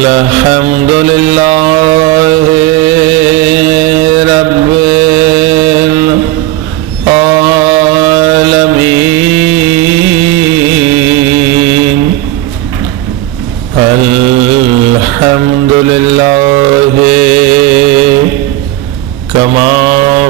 الحمد لله رب العالمين الحمد لله كما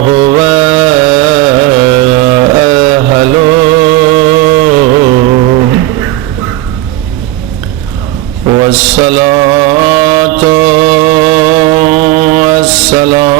هو أهله والصلاة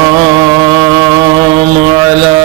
والسلام على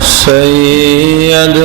سيد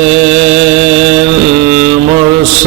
المرسلين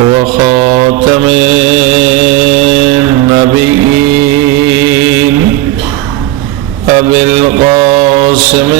وخاتم النبيين أبي القاسم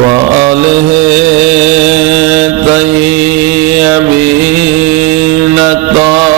وآله الطيبين الطاهرين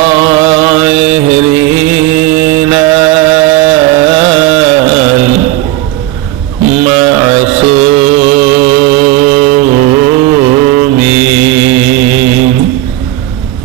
المعصومين.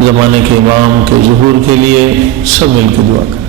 زمانے کے امام کے ظہور کے لیے سب مل کے دعا کریں.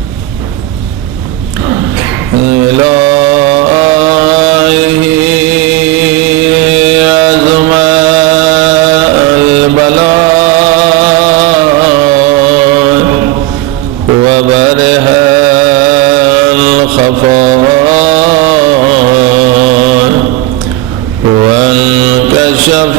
وانكشف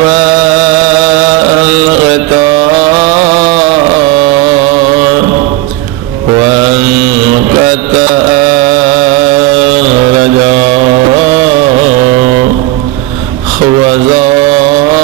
الغطاء وانقطع الرجاء وضاقت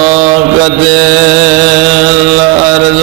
الأرض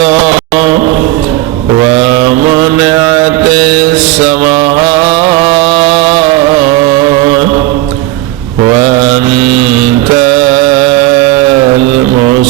ومنعت السماء وأنت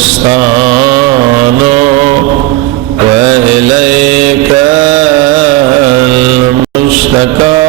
المستعان وإليك المشتكى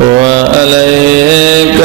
وعليك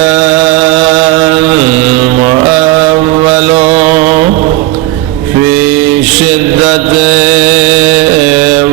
المؤول في شدة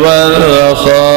والرخاء.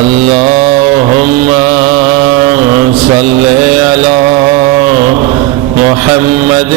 اللهم صل على محمد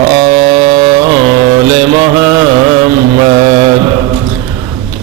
وآل محمد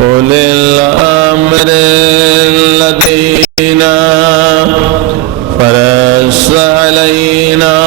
أولي الأمر الذين فرضت علينا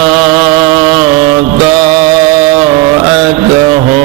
طاعتهم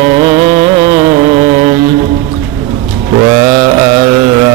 وعرفتنا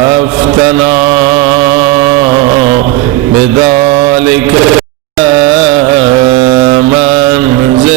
بذلك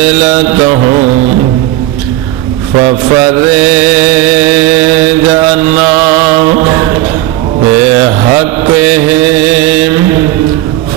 منزلتهم ففرج عنا بحقهم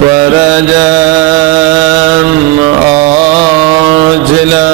فرجا عاجلا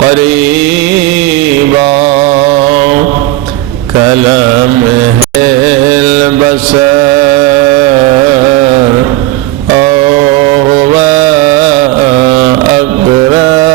قريبا كلمح البصر أو هو أقرب.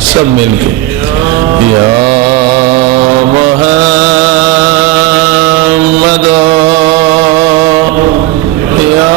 سب مل کے یا محمد یا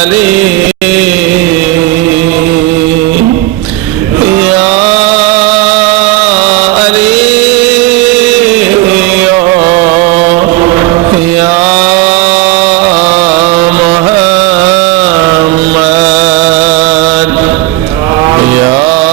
علی یا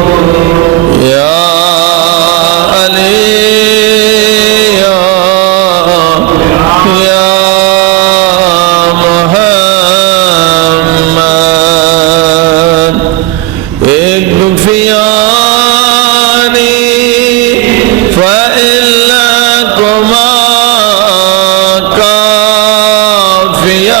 سفيان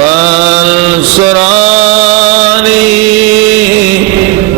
وانصران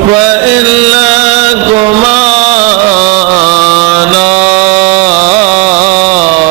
وإن لكما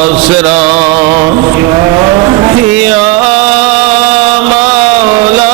ناصرا يا مولانا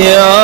يا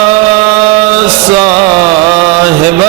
صاحب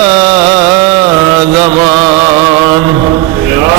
زمان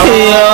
يا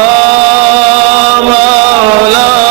مولانا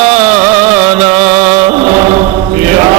يا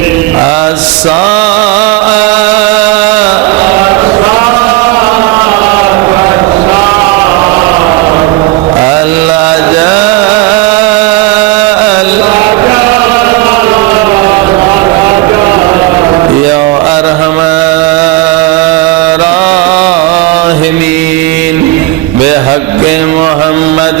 بحق محمد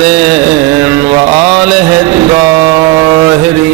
وآلہ الطاہرین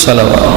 صلوات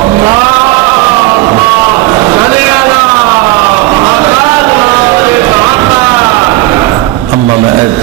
أما بعد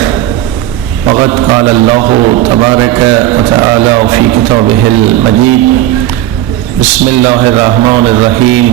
وقد قال الله تبارك وتعالى في كتابه المجيد بسم الله الرحمن الرحيم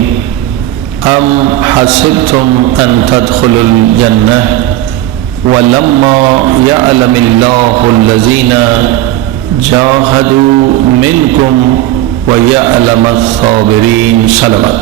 أم حسبتم أن تدخلوا الجنة ولما يعلم الله الذين جاهدوا منكم ويعلم الصابرين صلوات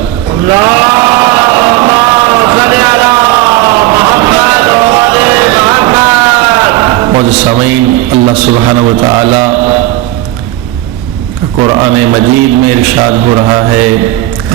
معزز سامعین، اللہ سبحانہ وتعالی کا قرآن مجید میں ارشاد ہو رہا ہے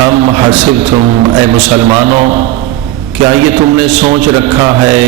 ام حسبتم، اے مسلمانوں کیا یہ تم نے سوچ رکھا ہے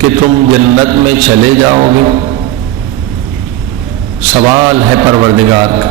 کہ تم جنت میں چلے جاؤ گے؟ سوال ہے پروردگار کا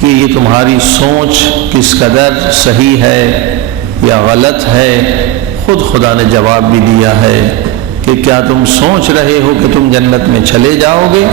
کہ یہ تمہاری سوچ کس قدر صحیح ہے یا غلط ہے۔ خود خدا نے جواب بھی دیا ہے کہ کیا تم سوچ رہے ہو کہ تم جنت میں چلے جاؤ گے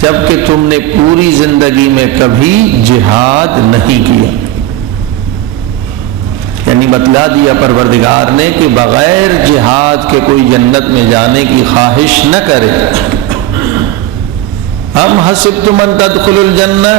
جبکہ تم نے پوری زندگی میں کبھی جہاد نہیں کیا؟ یعنی بتلا دیا پروردگار نے کہ بغیر جہاد کے کوئی جنت میں جانے کی خواہش نہ کرے۔ ام حسبتم ان تدخلوا الجنہ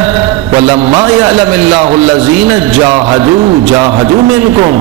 ولما يعلم اللہ الذین جاہدوا منکم،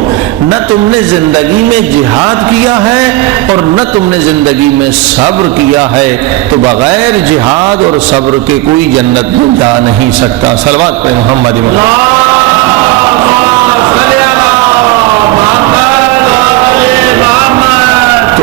نہ تم نے زندگی میں جہاد کیا ہے اور نہ تم نے زندگی میں صبر کیا ہے، تو بغیر جہاد اور صبر کے کوئی جنت میں جا نہیں سکتا۔ صلوات پہ محمد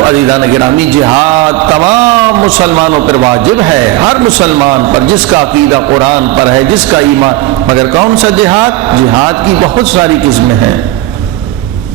عزیزان گرامی، جہاد تمام مسلمانوں پر واجب ہے، ہر مسلمان پر جس کا عقیدہ قرآن پر ہے، جس کا ایمان۔ مگر کون سا جہاد؟ جہاد کی بہت ساری قسمیں ہیں۔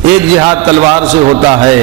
ایک جہاد تلوار سے ہوتا ہے،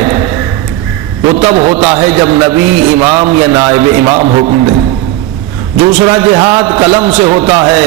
وہ تب ہوتا ہے جب نبی، امام یا نائب امام حکم دے۔ دوسرا جہاد قلم سے ہوتا ہے۔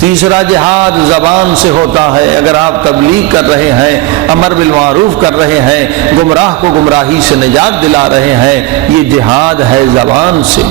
تیسرا جہاد زبان سے ہوتا ہے، اگر آپ تبلیغ کر رہے ہیں، امر بالمعروف کر رہے ہیں، گمراہ کو گمراہی سے نجات دلا رہے ہیں، یہ جہاد ہے زبان سے۔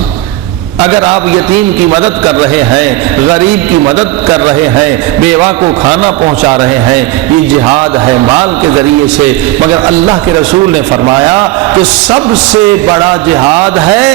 اگر آپ یتیم کی مدد کر رہے ہیں، غریب کی مدد کر رہے ہیں، بیوہ کو کھانا پہنچا رہے ہیں، یہ جہاد ہے مال کے ذریعے سے۔ مگر اللہ کے رسول نے فرمایا کہ سب سے بڑا جہاد ہے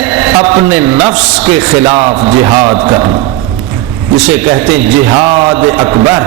اپنے نفس کے خلاف جہاد کرنا، جسے کہتے ہیں جہاد اکبر۔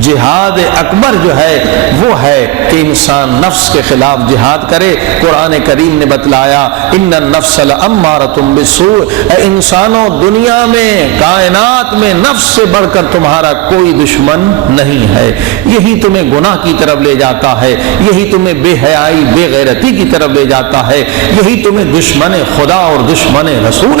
جہاد اکبر جو ہے وہ ہے کہ انسان نفس کے خلاف جہاد کرے۔ قرآن کریم نے بتلایا ان النفس لامارۃ بالسوء، اے انسانوں دنیا میں، کائنات میں نفس سے بڑھ کر تمہارا کوئی دشمن نہیں ہے۔ یہی تمہیں گناہ کی طرف لے جاتا ہے، یہی تمہیں بے حیائی، بے غیرتی کی طرف لے جاتا ہے، یہی تمہیں دشمن خدا اور دشمن رسول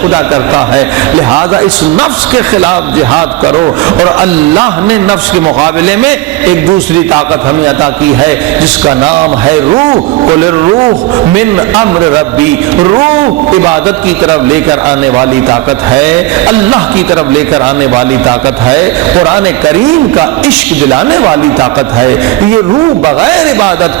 خدا کرتا ہے۔ لہذا اس نفس کے خلاف جہاد کرو، اور اللہ نے نفس کے مخالف مقابلے میں ایک دوسری طاقت ہمیں عطا کی ہے جس کا نام ہے روح۔ قل الروح من امر ربی، روح عبادت کی طرف لے کر آنے والی طاقت ہے، اللہ کی طرف لے کر آنے والی طاقت ہے، قرآن کریم کا عشق دلانے والی طاقت ہے۔ یہ روح بغیر عبادت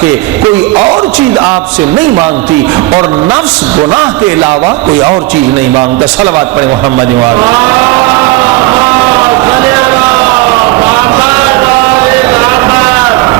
کے کوئی اور چیز آپ سے نہیں مانگتی، اور نفس گناہ کے علاوہ کوئی اور چیز نہیں مانگتا۔ صلوات پڑھیں محمد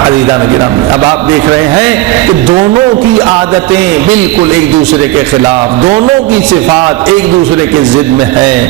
عزیزان گرامی، اب آپ دیکھ رہے ہیں کہ دونوں کی عادتیں بالکل ایک دوسرے کے خلاف، دونوں کی صفات ایک دوسرے کے ضد میں ہیں۔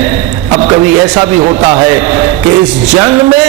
اب کبھی ایسا بھی ہوتا ہے کہ اس جنگ میں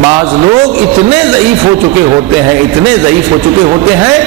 بعض لوگ اتنے ضعیف ہو چکے ہوتے ہیں، اتنے ضعیف ہو چکے ہوتے ہیں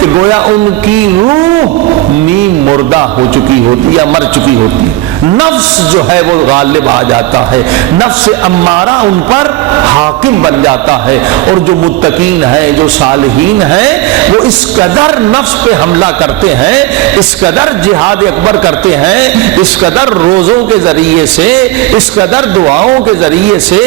کہ گویا ان کی روح نیم مردہ ہو چکی ہوتی یا مر چکی ہوتی ہے، نفس جو ہے وہ غالب آ جاتا ہے، نفس امارہ ان پر حاکم بن جاتا ہے، اور جو متقین ہیں، جو صالحین ہیں، وہ اس قدر نفس پہ حملہ کرتے ہیں، اس قدر جہاد اکبر کرتے ہیں، اس قدر روزوں کے ذریعے سے، اس قدر دعاؤں کے ذریعے سے،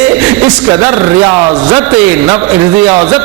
اس قدر ریاضت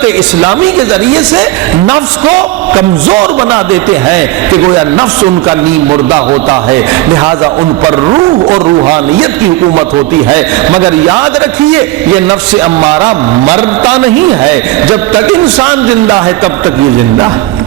اسلامی کے ذریعے سے نفس کو کمزور بنا دیتے ہیں کہ گویا نفس ان کا نیم مردہ ہوتا ہے، لہذا ان پر روح اور روحانیت کی حکومت ہوتی ہے۔ مگر یاد رکھیے یہ نفس امارہ مرتا نہیں ہے، جب تک انسان زندہ ہے تب تک یہ زندہ ہے۔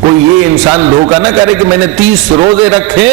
کوئی یہ انسان دھوکہ نہ کرے کہ میں نے 30 روزے رکھے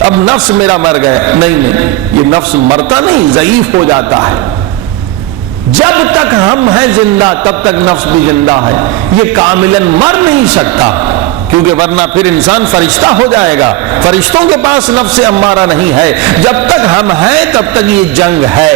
اب نفس میرا مر گیا، نہیں، یہ نفس مرتا نہیں، ضعیف ہو جاتا ہے۔ جب تک ہم ہیں زندہ تب تک نفس بھی زندہ ہے، یہ کاملاً مر نہیں سکتا، کیونکہ ورنہ پھر انسان فرشتہ ہو جائے گا۔ فرشتوں کے پاس نفس امارہ نہیں ہے، جب تک ہم ہیں تب تک یہ جنگ ہے۔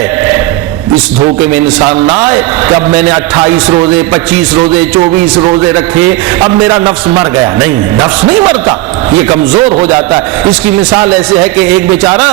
اس دھوکے میں انسان نہ آئے کہ اب میں نے 28 روزے 25 روزے 24 روزے رکھے اب میرا نفس مر گیا، نہیں، نفس نہیں مرتا، یہ کمزور ہو جاتا ہے۔ اس کی مثال ایسے ہے کہ ایک بیچارہ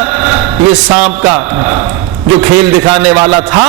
یہ سانپ کا جو کھیل دکھانے والا تھا،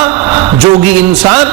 جوگی انسان،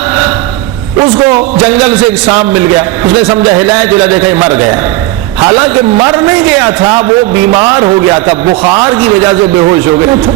اس کو جنگل سے ایک سانپ مل گیا، اس نے سمجھا ہلایا جلا دیکھا یہ مر گیا، حالانکہ مر نہیں گیا تھا، وہ بیمار ہو گیا تھا، بخار کی وجہ سے بے ہوش ہو گیا تھا۔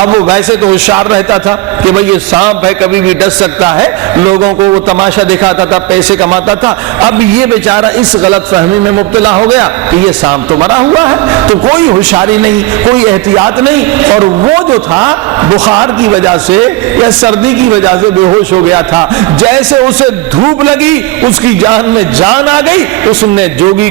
اب وہ ویسے تو ہوشیار رہتا تھا کہ بھئی یہ سانپ ہے کبھی بھی ڈس سکتا ہے، لوگوں کو وہ تماشا دکھاتا تھا، پیسے کماتا تھا۔ اب یہ بیچارہ اس غلط فہمی میں مبتلا ہو گیا کہ یہ سانپ تو مرا ہوا ہے، تو کوئی ہوشیاری نہیں، کوئی احتیاط نہیں، اور وہ جو تھا بخار کی وجہ سے یا سردی کی وجہ سے بے ہوش ہو گیا تھا۔ جیسے اسے دھوپ لگی اس کی جان میں جان آ گئی، اس نے جوگی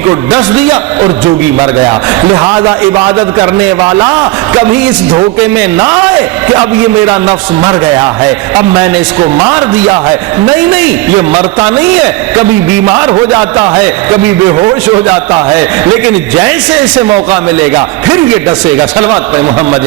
کو ڈس دیا اور جوگی مر گیا۔ لہذا عبادت کرنے والا کبھی اس دھوکے میں نہ آئے کہ اب یہ میرا نفس مر گیا ہے، اب میں نے اس کو مار دیا ہے، نہیں، یہ مرتا نہیں ہے، کبھی بیمار ہو جاتا ہے، کبھی بے ہوش ہو جاتا ہے، لیکن جیسے اسے موقع ملے گا پھر یہ ڈسے گا۔ صلوات پہ محمد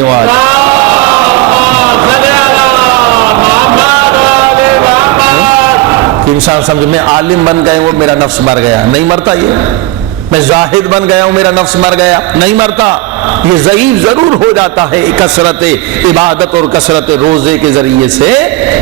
انسان سمجھ میں عالم بن گئے وہ میرا نفس مر گیا، نہیں مرتا، یہ میں زاہد بن گیا ہوں میرا نفس مر گیا، نہیں مرتا، یہ ضعیف ضرور ہو جاتا ہے، کثرت عبادت اور کثرت روزے کے ذریعے سے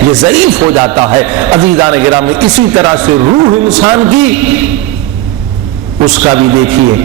یہ ضعیف ہو جاتا ہے۔ عزیزان گرامی، اسی طرح سے روح انسان کی، اس کا بھی دیکھیے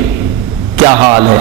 کیا حال ہے۔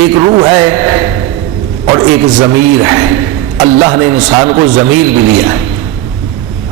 ایک روح ہے اور ایک ضمیر ہے، اللہ نے انسان کو ضمیر بھی دیا ہے۔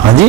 ہاں جی،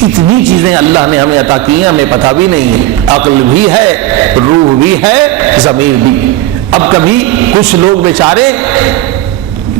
کتنی چیزیں اللہ نے ہمیں عطا کی ہیں ہمیں پتہ بھی نہیں ہے، عقل بھی ہے، روح بھی ہے، ضمیر بھی۔ اب کبھی کچھ لوگ بیچارے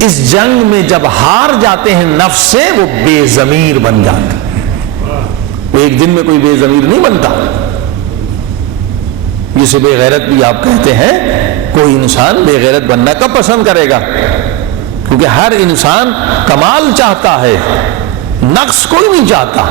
اس جنگ میں جب ہار جاتے ہیں نفس سے، وہ بے ضمیر بن جاتے ہیں۔ وہ ایک دن میں کوئی بے ضمیر نہیں بنتا، جسے بے غیرت بھی آپ کہتے ہیں۔ کوئی انسان بے غیرت بننا کب پسند کرے گا؟ کیونکہ ہر انسان کمال چاہتا ہے، نقص کوئی نہیں چاہتا۔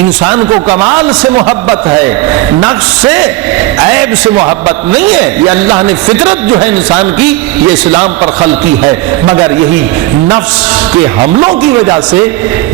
انسان کو کمال سے محبت ہے، نقص سے، عیب سے محبت نہیں ہے۔ یہ اللہ نے فطرت جو ہے انسان کی یہ اسلام پر خلق کی ہے، مگر یہی نفس کے حملوں کی وجہ سے،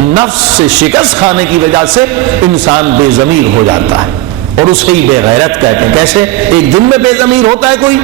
نفس سے شکست کھانے کی وجہ سے انسان بے ضمیر ہو جاتا ہے، اور اسے ہی بے غیرت کہتے ہیں۔ کیسے؟ ایک دن میں بے ضمیر ہوتا ہے کوئی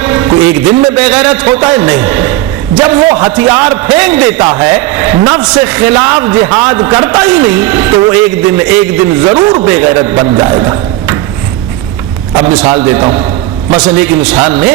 ایک دن میں بے غیرت ہوتا ہے؟ نہیں، جب وہ ہتھیار پھینک دیتا ہے، نفس سے خلاف جہاد کرتا ہی نہیں، تو وہ ایک دن ضرور بے غیرت بن جائے گا۔ اب مثال دیتا ہوں، مثلا ایک انسان نے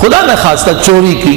خدا نخواستہ چوری کی۔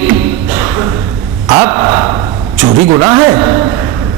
اب چوری گناہ ہے،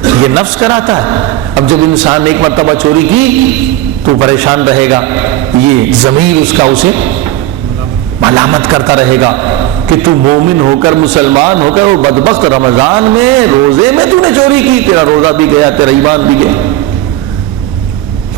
یہ نفس کراتا ہے۔ اب جب انسان ایک مرتبہ چوری کی تو پریشان رہے گا، یہ ضمیر اس کا اسے ملامت کرتا رہے گا کہ تو مومن ہو کر، مسلمان ہو کر، وہ بدبخت رمضان میں روزے میں تو نے چوری کی، تیرا روزہ بھی گیا، تیرا ایمان بھی گیا،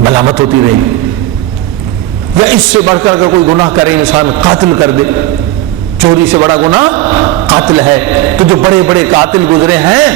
ملامت ہوتی رہے گی۔ یا اس سے بڑھ کر اگر کوئی گناہ کرے، انسان قاتل کر دے، چوری سے بڑا گناہ قاتل ہے۔ تو جو بڑے بڑے قاتل گزرے ہیں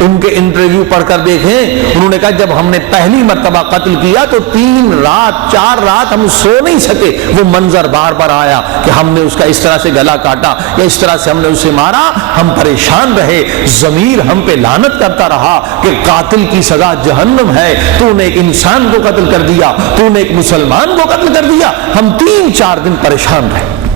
ان کے انٹرویو پڑھ کر دیکھیں، انہوں نے کہا جب ہم نے پہلی مرتبہ قتل کیا تو 3 رات 4 رات ہم سو نہیں سکے، وہ منظر بار بار آیا کہ ہم نے اس کا اس طرح سے گلا کاٹا یا اس طرح سے ہم نے اسے مارا، ہم پریشان رہے، ضمیر ہم پہ لعنت کرتا رہا کہ قاتل کی سزا جہنم ہے، تو نے ایک انسان کو قتل کر دیا، تو نے ایک مسلمان کو قتل کر دیا۔ ہم 3-4 دن پریشان رہے،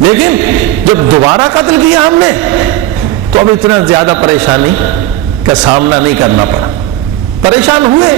لیکن جب دوبارہ قتل کیا ہم نے تو اب اتنا زیادہ پریشانی کا سامنا نہیں کرنا پڑا۔ پریشان ہوئے،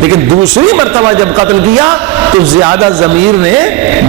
لیکن دوسری مرتبہ جب قتل کیا تو زیادہ ضمیر نے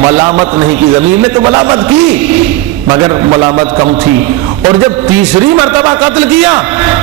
ملامت نہیں کی، ضمیر نے تو ملامت کی مگر ملامت کم تھی۔ اور جب تیسری مرتبہ قتل کیا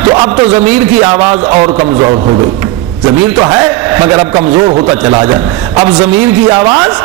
تو اب تو ضمیر کی آواز اور کمزور ہو گئی، ضمیر تو ہے مگر اب کمزور ہوتا چلا جائے، اب ضمیر کی آواز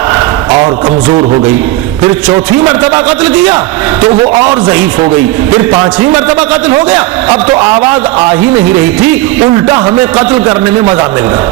اور کمزور ہو گئی۔ پھر چوتھی مرتبہ قتل کیا تو وہ اور ضعیف ہو گئی، پھر 5ویں مرتبہ قتل ہو گیا، اب تو آواز آ ہی نہیں رہی تھی، الٹا ہمیں قتل کرنے میں مزہ مل رہا۔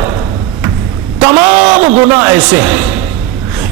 تمام گناہ ایسے ہیں،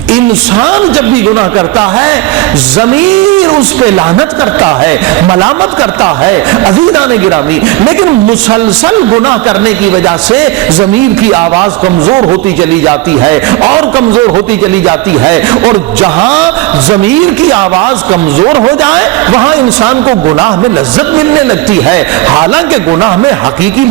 انسان جب بھی گناہ کرتا ہے ضمیر اس پہ لعنت کرتا ہے، ملامت کرتا ہے، عزیزان گرامی، لیکن مسلسل گناہ کرنے کی وجہ سے ضمیر کی آواز کمزور ہوتی چلی جاتی ہے اور کمزور ہوتی چلی جاتی ہے، اور جہاں ضمیر کی آواز کمزور ہو جائے وہاں انسان کو گناہ میں لذت ملنے لگتی ہے، حالانکہ گناہ میں حقیقی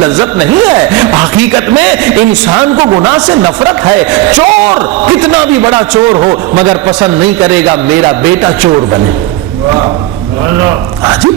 لذت نہیں ہے، حقیقت میں انسان کو گناہ سے نفرت ہے۔ چور کتنا بھی بڑا چور ہو مگر پسند نہیں کرے گا میرا بیٹا چور بنے۔ ہاں جی،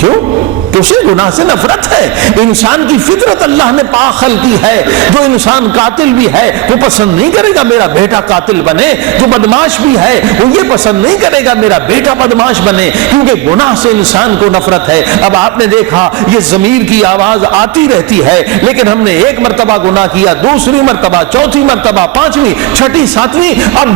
کیوں؟ کہ اسے گناہ سے نفرت ہے۔ انسان کی فطرت اللہ نے پاخل کی ہے، جو انسان قاتل بھی ہے وہ پسند نہیں کرے گا میرا بیٹا قاتل بنے، جو بدماش بھی ہے وہ یہ پسند نہیں کرے گا میرا بیٹا بدماش بنے، کیونکہ گناہ سے انسان کو نفرت ہے۔ اب آپ نے دیکھا یہ ضمیر کی آواز آتی رہتی ہے، لیکن ہم نے ایک مرتبہ گناہ کیا، دوسری مرتبہ، چوتھی مرتبہ، 5ویں، چھٹی، 7ویں، اب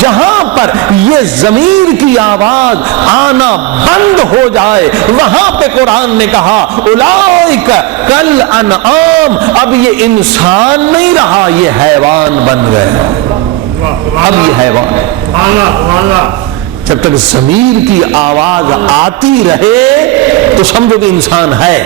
جہاں پر یہ ضمیر کی آواز آنا بند ہو جائے وہاں پہ قرآن نے کہا اولئک کل انعام، اب یہ انسان نہیں رہا، یہ حیوان بن گئے، اب یہ حیوان ہے۔ جب تک ضمیر کی آواز آتی رہے تو سمجھو کہ انسان ہے،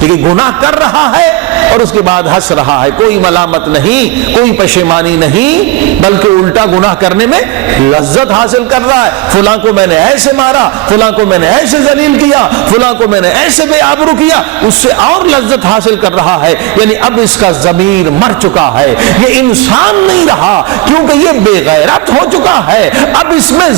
لیکن گناہ کر رہا ہے اور اس کے بعد ہنس رہا ہے، کوئی ملامت نہیں، کوئی پشیمانی نہیں، بلکہ الٹا گناہ کرنے میں لذت حاصل کر رہا ہے۔ فلاں کو میں نے ایسے مارا، فلاں کو میں نے ایسے ذلیل کیا، فلاں کو میں نے ایسے بے آبرو کیا، اس سے اور لذت حاصل کر رہا ہے۔ یعنی اب اس کا ضمیر مر چکا ہے، یہ انسان نہیں رہا کیونکہ یہ بے غیرت ہو چکا ہے۔ اب اس میں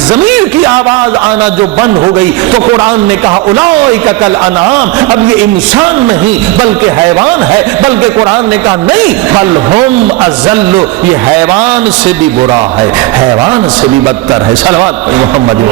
ضمیر کی آواز آنا جو بند ہو گئی تو قرآن نے کہا اولئک کل انعام، اب یہ انسان نہیں بلکہ حیوان ہے، بلکہ قرآن نے کہا نہیں بل ہم اضل، یہ حیوان سے بھی برا ہے، حیوان سے بھی بدتر ہے۔ صلوات محمد۔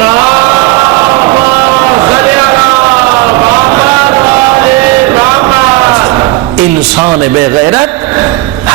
انسان بے غیرت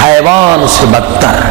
حیوان سے بدتر،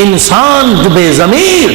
انسان بے ضمیر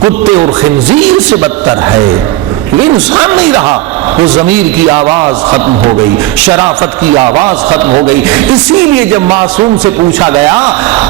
کتے اور خنزیر سے بدتر ہے۔ وہ انسان نہیں رہا، وہ ضمیر کی آواز ختم ہو گئی، شرافت کی آواز ختم ہو گئی۔ اسی لیے جب معصوم سے پوچھا گیا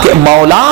کہ مولا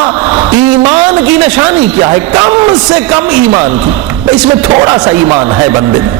ایمان کی نشانی کیا ہے، کم سے کم ایمان کی، اس میں تھوڑا سا ایمان ہے بندے میں،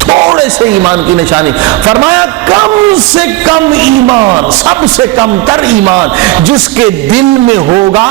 تھوڑے سے ایمان کی نشانی، فرمایا کم سے کم ایمان، سب سے کم تر ایمان جس کے دل میں ہوگا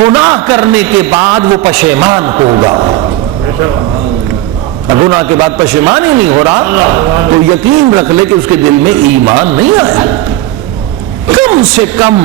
گناہ کرنے کے بعد وہ پشیمان ہوگا۔ گناہ کے بعد پشیمان ہی نہیں ہو رہا تو یقین رکھ لے کہ اس کے دل میں ایمان نہیں آیا۔ کم سے کم،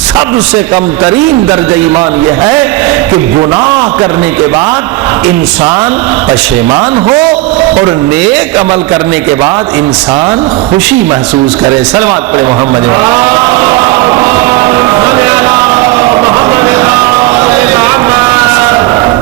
سب سے کم ترین درجہ ایمان یہ ہے کہ گناہ کرنے کے بعد انسان پشیمان ہو اور نیک عمل کرنے کے بعد انسان خوشی محسوس کرے۔ صلوات پڑھے محمد۔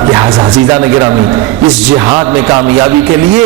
لہذا عزیزان گرامی، اس جہاد میں کامیابی کے لیے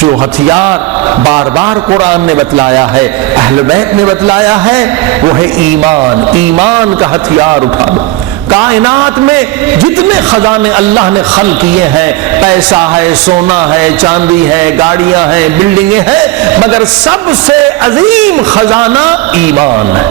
جو ہتھیار بار بار قرآن نے بتلایا ہے، اہل بیت نے بتلایا ہے، وہ ہے ایمان۔ ایمان کا ہتھیار اٹھا لو۔ کائنات میں جتنے خزانے اللہ نے خلق کیے ہیں، پیسہ ہے، سونا ہے، چاندی ہے، گاڑیاں ہیں، بلڈنگیں ہیں، مگر سب سے عظیم خزانہ ایمان ہے۔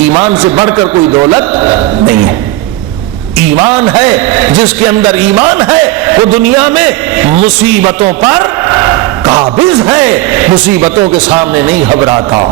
ایمان سے بڑھ کر کوئی دولت نہیں ہے۔ ایمان ہے، جس کے اندر ایمان ہے وہ دنیا میں مصیبتوں پر قابض ہے، مصیبتوں کے سامنے نہیں گھبراتا،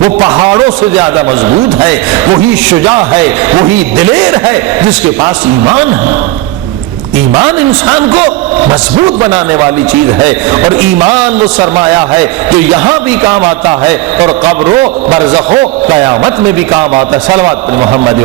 وہ پہاڑوں سے زیادہ مضبوط ہے، وہی شجاع ہے، وہی دلیر ہے جس کے پاس ایمان ہے۔ ایمان انسان کو مضبوط بنانے والی چیز ہے، اور ایمان وہ سرمایہ ہے جو یہاں بھی کام آتا ہے اور قبر و برزخ و قیامت میں بھی کام آتا ہے۔ صلوات پر محمد۔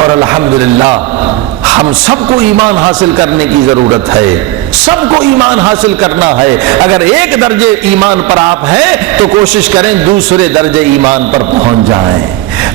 اور الحمدللہ ہم سب کو ایمان حاصل کرنے کی ضرورت ہے، سب کو ایمان حاصل کرنا ہے۔ اگر ایک درجے ایمان پر آپ ہیں تو کوشش کریں دوسرے درجے ایمان پر پہنچ جائیں،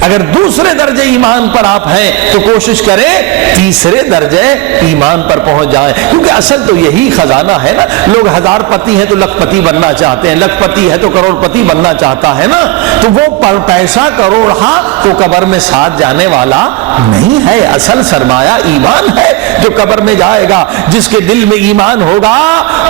اگر دوسرے درجے ایمان پر آپ ہیں تو کوشش کریں تیسرے درجے ایمان پر پہنچ جائیں، کیونکہ اصل تو یہی خزانہ ہے نا۔ لوگ ہزار پتی ہیں تو لکھ پتی بننا چاہتے ہیں، لکھ پتی ہے تو کروڑ پتی بننا چاہتا ہے نا، تو وہ پیسہ کروڑا تو قبر میں ساتھ جانے والا نہیں ہے۔ اصل سرمایہ ایمان ہے جو قبر میں جائے گا۔ جس کے دل میں ایمان ہوگا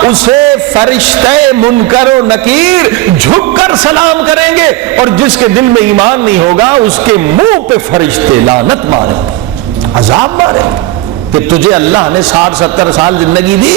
اسے فرشتے منکر و نکیر جھک کر سلام کریں گے، اور جس کے دل میں ایمان نہیں ہوگا اس کے منہ پہ فرشتے لعنت ماریں گے، عذاب ماریں گے کہ تجھے اللہ نے 60-70 سال زندگی دی،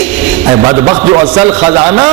اے بدبخت، جو اصل خزانہ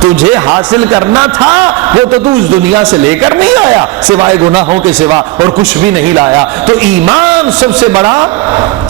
تجھے حاصل کرنا تھا وہ تو اس دنیا سے لے کر نہیں آیا، سوائے گناہوں کے سوا اور کچھ بھی نہیں لایا۔ تو ایمان سب سے بڑا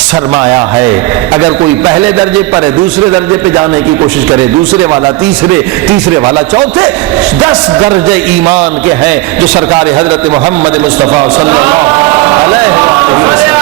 سرمایہ ہے۔ اگر کوئی پہلے درجے پر ہے دوسرے درجے پہ جانے کی کوشش کرے، دوسرے والا تیسرے والا چوتھے، 10 درجے ایمان کے ہیں جو سرکار حضرت محمد مصطفیٰ صلی اللہ علیہ وسلم۔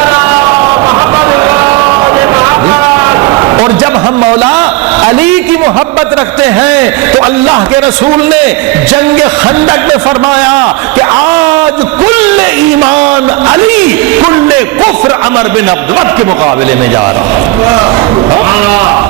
اور جب ہم مولا علی کی محبت رکھتے ہیں تو اللہ کے رسول نے جنگ خندق میں فرمایا کہ آج کل ایمان علی، کل کفر عمر بن عبد ود کے مقابلے میں جا رہا۔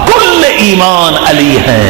کل ایمان علی ہے۔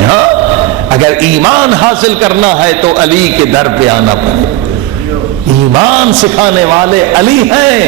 اگر ایمان حاصل کرنا ہے تو علی کے در پہ آنا پڑے۔ ایمان سکھانے والے علی ہیں۔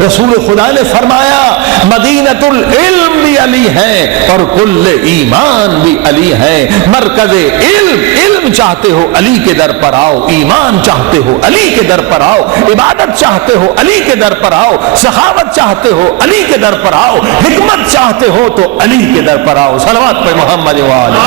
رسول خدا نے فرمایا مدینۃ العلم بھی علی ہے اور کل ایمان بھی علی ہے۔ مرکز علم چاہتے ہو علی کے در پر آؤ، ایمان چاہتے ہو علی کے در پر آؤ، عبادت چاہتے ہو علی کے در پر آؤ، سخاوت چاہتے ہو علی کے در پر آؤ، حکمت چاہتے ہو تو علی کے در پر آؤ۔ صلوات پہ محمد و آلہ۔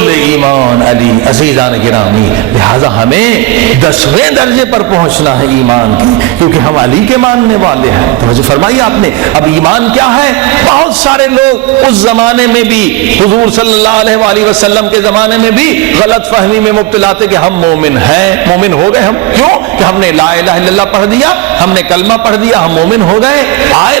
ایمان علی۔ عزیزان گرامی، لہذا ہمیں 10ویں درجے پر پہنچنا ہے ایمان کی، کیونکہ ہم علی کے ماننے والے ہیں۔ توجہ فرمائی آپ نے۔ اب ایمان کیا ہے؟ بہت سارے لوگ اس زمانے میں بھی، حضور صلی اللہ علیہ وآلہ وسلم کے زمانے میں بھی غلط فہمی میں مبتلا تھے کہ ہم مومن ہیں، مومن ہو گئے ہم، کیوں کہ ہم نے لا الہ الا اللہ پڑھ دیا، ہم نے کلمہ پڑھ دیا، ہم مومن ہو گئے۔ آئے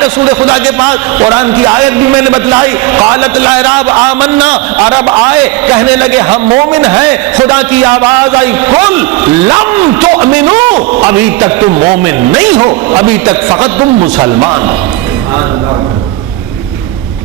رسول خدا کے پاس، قرآن کی آیت بھی میں نے بتلائی، قالت الاعراب آمنا، عرب آئے کہنے لگے ہم مومن ہیں۔ خدا کی آواز آئی قل لم تؤمنو، ابھی تک تم مومن نہیں ہو، ابھی تک فقط تم مسلمان ہو۔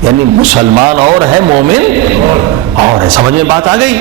یعنی مسلمان اور ہے، مومن اور ہے۔ سمجھ میں بات آ گئی؟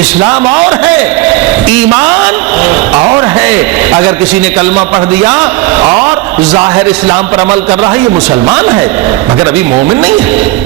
اسلام اور ہے، ایمان اور ہے۔ اگر کسی نے کلمہ پڑھ دیا اور ظاہر اسلام پر عمل کر رہا ہے یہ مسلمان ہے، مگر ابھی مومن نہیں ہے۔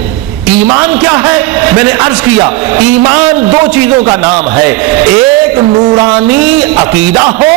ایمان کیا ہے؟ میں نے عرض کیا ایمان 2 چیزوں کا نام ہے، ایک نورانی عقیدہ ہو،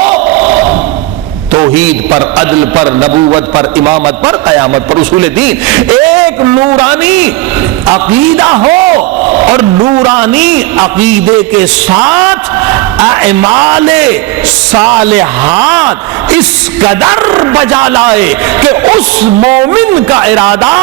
توحید پر، عدل پر، نبوت پر، امامت پر، قیامت پر، اصول دین۔ ایک نورانی عقیدہ ہو اور نورانی عقیدے کے ساتھ اعمال صالحات اس قدر بجا لائے کہ اس مومن کا ارادہ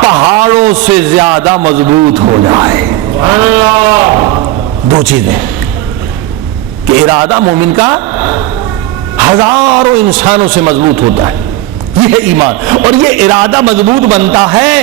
پہاڑوں سے زیادہ مضبوط ہو جائے۔ 2 چیزیں کہ ارادہ مومن کا ہزاروں انسانوں سے مضبوط ہوتا ہے، یہ ہے ایمان. اور یہ ارادہ مضبوط بنتا ہے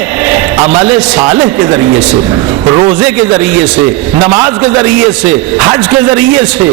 عمل صالح کے ذریعے سے، روزے کے ذریعے سے، نماز کے ذریعے سے، حج کے ذریعے سے،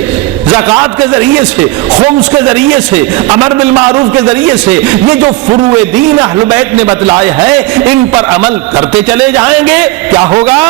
زکوٰۃ کے ذریعے سے، خمس کے ذریعے سے، امر بالمعروف کے ذریعے سے. یہ جو فروع دین اہل بیت نے بتلائے ہیں ان پر عمل کرتے چلے جائیں گے، کیا ہوگا؟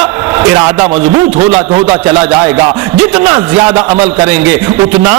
ارادہ مضبوط ہوتا چلا جائے گا. جتنا زیادہ عمل کریں گے اتنا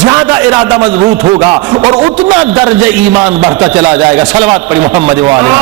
زیادہ ارادہ مضبوط ہوگا اور اتنا درجہ ایمان بڑھتا چلا جائے گا. صلوات پڑھی محمد و آلہ.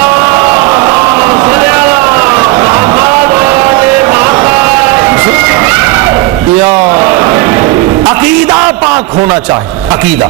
عقیدہ پاک ہونا چاہیے، عقیدہ،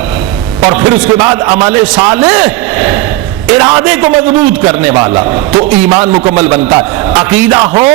اور پھر اس کے بعد عمل صالح، ارادے کو مضبوط کرنے والا، تو ایمان مکمل بنتا ہے. عقیدہ ہو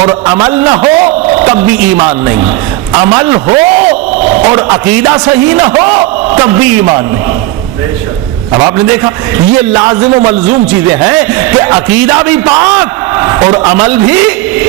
اور عمل نہ ہو تب بھی ایمان نہیں. عمل ہو اور عقیدہ صحیح نہ ہو تب بھی ایمان نہیں. اب آپ نے دیکھا یہ لازم و ملزوم چیزیں ہیں کہ عقیدہ بھی پاک اور عمل بھی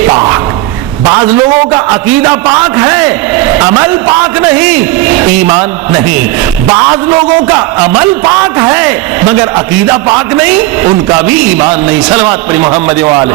پاک. بعض لوگوں کا عقیدہ پاک ہے، عمل پاک نہیں، ایمان نہیں. بعض لوگوں کا عمل پاک ہے مگر عقیدہ پاک نہیں، ان کا بھی ایمان نہیں. صلوات پر محمد و آلہ.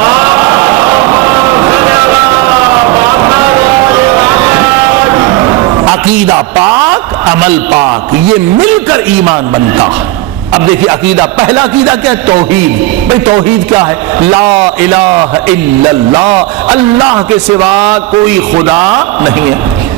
عقیدہ پاک، عمل پاک، یہ مل کر ایمان بنتا ہے. اب دیکھیے عقیدہ، پہلا عقیدہ کیا ہے؟ توحید. بھئی توحید کیا ہے؟ لا الہ الا اللہ، اللہ کے سوا کوئی خدا نہیں ہے.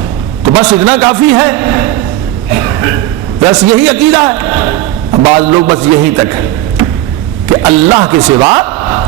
تو بس اتنا کافی ہے، بس یہی عقیدہ ہے. بعض لوگ بس یہی تک ہے کہ اللہ کے سوا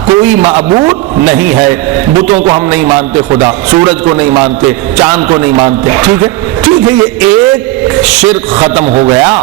کوئی معبود نہیں ہے. بتوں کو ہم نہیں مانتے خدا، سورج کو نہیں مانتے، چاند کو نہیں مانتے. ٹھیک ہے ٹھیک ہے، یہ ایک شرک ختم ہو گیا.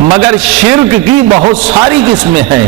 مگر شرک کی بہت ساری قسمیں ہیں،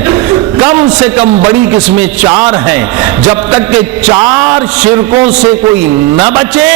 کم سے کم بڑی قسمیں 4 ہیں. جب تک کہ 4 شرکوں سے کوئی نہ بچے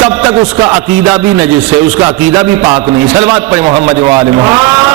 تب تک اس کا عقیدہ بھی نجس ہے، اس کا عقیدہ بھی پاک نہیں. صلوات پڑھیں محمد و آل محمد.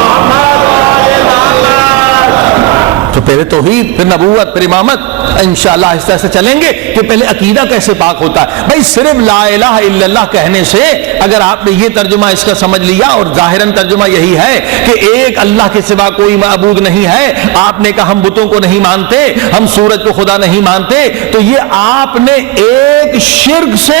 تو پہلے توحید، پھر نبوت، پھر امامت. انشاءاللہ آہستہ آہستہ چلیں گے کہ پہلے عقیدہ کیسے پاک ہوتا ہے. بھائی صرف لا الہ الا اللہ کہنے سے اگر آپ نے یہ ترجمہ اس کا سمجھ لیا، اور ظاہراً ترجمہ یہی ہے کہ ایک اللہ کے سوا کوئی معبود نہیں ہے، آپ نے کہا ہم بتوں کو نہیں مانتے، ہم سورج کو خدا نہیں مانتے، تو یہ آپ نے ایک شرک سے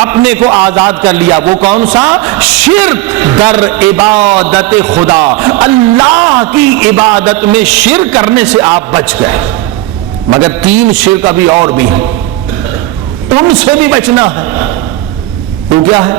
اپنے کو آزاد کر لیا. وہ کون سا شرک؟ در عبادت خدا، اللہ کی عبادت میں شرک کرنے سے آپ بچ گئے. مگر 3 شرک ابھی اور بھی ہیں، ان سے بھی بچنا ہے. وہ کیا ہے؟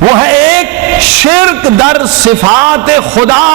وہ ہے ایک شرک در صفات خدا،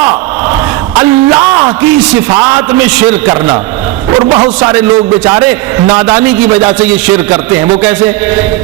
اللہ کی صفات میں شرک کرنا. اور بہت سارے لوگ بیچارے نادانی کی وجہ سے یہ شرک کرتے ہیں. وہ کیسے؟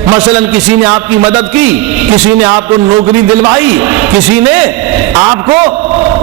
مثلا کسی نے آپ کی مدد کی، کسی نے آپ کو نوکری دلوائی، کسی نے آپ کو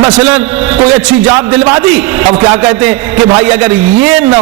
مثلا کوئی اچھی جاب دلوا دی. اب کیا کہتے ہیں کہ بھائی اگر یہ نہ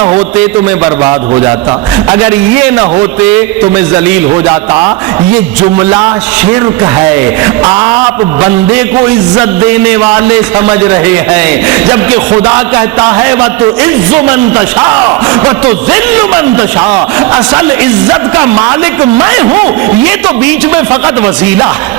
ہوتے تو میں برباد ہو جاتا، اگر یہ نہ ہوتے تو میں ذلیل ہو جاتا. یہ جملہ شرک ہے. آپ بندے کو عزت دینے والے سمجھ رہے ہیں، جبکہ خدا کہتا ہے وَتُعِزُّ مَن تَشَاءُ وَتُذِلُّ مَن تَشَاءُ. اصل عزت کا مالک میں ہوں، یہ تو بیچ میں فقط وسیلہ ہے.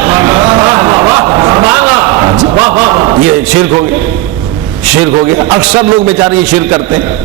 یہ شرک ہو گیا، شرک ہو گیا. اکثر لوگ بیچارے یہ شرک کرتے ہیں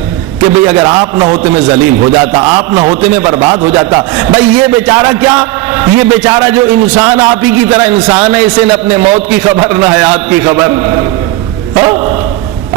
کہ بھئی اگر آپ نہ ہوتے میں ذلیل ہو جاتا، آپ نہ ہوتے میں برباد ہو جاتا. بھئی یہ بیچارہ کیا؟ یہ بیچارہ جو انسان آپ ہی کی طرح انسان ہے، اسے نہ اپنے موت کی خبر نہ حیات کی خبر.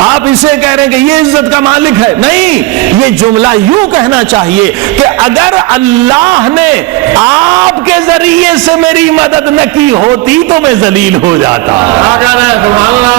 آپ اسے کہہ رہے ہیں کہ یہ عزت کا مالک ہے. نہیں، یہ جملہ یوں کہنا چاہیے کہ اگر اللہ نے آپ کے ذریعے سے میری مدد نہ کی ہوتی تو میں ذلیل ہو جاتا.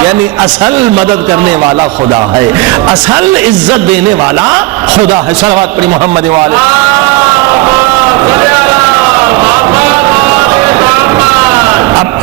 یعنی اصل مدد کرنے والا خدا ہے، اصل عزت دینے والا خدا ہے. صلوات پڑھی محمد و آلہ.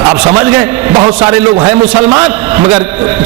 آپ سمجھ گئے؟ بہت سارے لوگ ہیں مسلمان مگر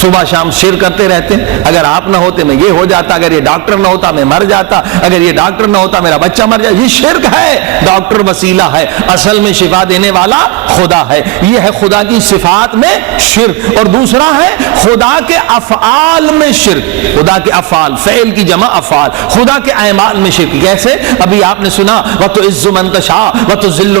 صبح شام شرک کرتے رہتے ہیں. اگر آپ نہ ہوتے میں یہ ہو جاتا، اگر یہ ڈاکٹر نہ ہوتا میں مر جاتا، اگر یہ ڈاکٹر نہ ہوتا میرا بچہ مر جاتا. یہ شرک ہے. ڈاکٹر وسیلہ ہے، اصل میں شفا دینے والا خدا ہے. یہ ہے خدا کی صفات میں شرک. اور دوسرا ہے خدا کے افعال میں شرک. خدا کے افعال، فعل کی جمع افعال، خدا کے اعمال میں شرک. کیسے؟ ابھی آپ نے سنا وَتُعِزُّ مَن تَشَاءُ وَتُذِلُّ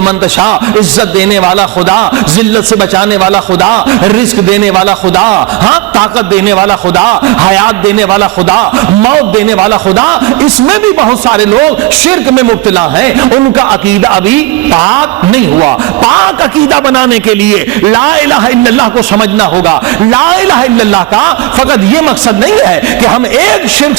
مَن تَشَاءُ. عزت دینے والا خدا ذلت سے بچانے والا خدا، رزق دینے والا خدا، ہاں طاقت دینے والا خدا، حیات دینے والا خدا، موت دینے والا خدا، اس میں بھی بہت سارے لوگ شرک میں مبتلا ہیں، ان کا عقیدہ ابھی پاک نہیں ہوا۔ پاک عقیدہ بنانے کے لیے لا الہ الا اللہ کو سمجھنا ہوگا۔ لا الہ الا اللہ کا فقط یہ مقصد نہیں ہے کہ ہم ایک شرک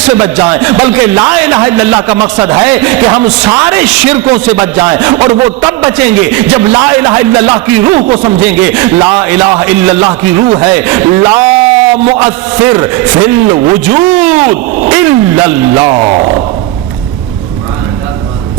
سے بچ جائیں، بلکہ لا الہ الا اللہ کا مقصد ہے کہ ہم سارے شرکوں سے بچ جائیں، اور وہ تب بچیں گے جب لا الہ الا اللہ کی روح کو سمجھیں گے۔ لا الہ الا اللہ کی روح ہے لا مؤثر فی الوجود الا اللہ۔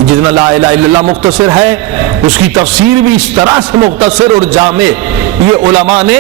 جتنا لا الہ الا اللہ مختصر ہے، اس کی تفسیر بھی اس طرح سے مختصر اور جامع یہ علماء نے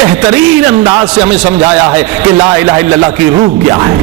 بہترین انداز سے ہمیں سمجھایا ہے کہ لا الہ الا اللہ کی روح کیا ہے،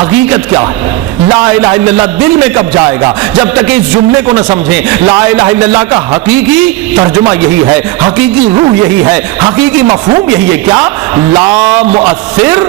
حقیقت کیا ہے۔ لا الہ الا اللہ دل میں کب جائے گا جب تک اس جملے کو نہ سمجھیں۔ لا الہ الا اللہ کا حقیقی ترجمہ یہی ہے، حقیقی روح یہی ہے، حقیقی مفہوم یہی ہے، کیا؟ لا مؤثر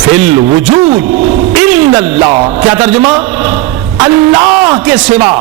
فی الوجود الا اللہ۔ کیا ترجمہ؟ اللہ کے سوا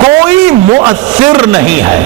کوئی مؤثر نہیں ہے۔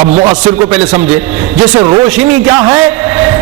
اب مؤثر کو پہلے سمجھے، جیسے روشنی کیا ہے؟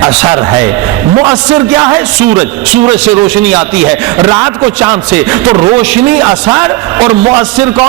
اثر ہے۔ مؤثر کیا ہے؟ سورج، سورج سے روشنی آتی ہے، رات کو چاند سے، تو روشنی اثر اور مؤثر کو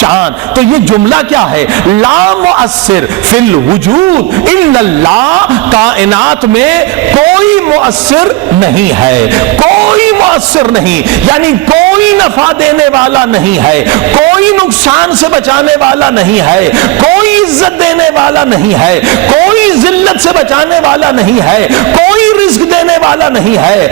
چاند۔ تو یہ جملہ کیا ہے؟ لا مؤثر فی الوجود الا اللہ، کائنات میں کوئی مؤثر نہیں ہے، کوئی مؤثر نہیں، یعنی کوئی نفع دینے والا نہیں ہے، کوئی نقصان سے بچانے والا نہیں ہے، کوئی عزت دینے والا نہیں ہے، کوئی ذلت سے بچانے والا نہیں ہے، کوئی رزق دینے والا نہیں ہے۔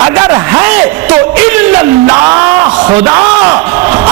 اگر ہے تو الا اللہ، خدا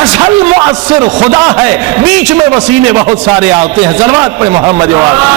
اصل مؤثر خدا ہے۔ بیچ میں وسیلے بہت سارے آتے ہیں، صلوات پڑھیں محمد وآلہ۔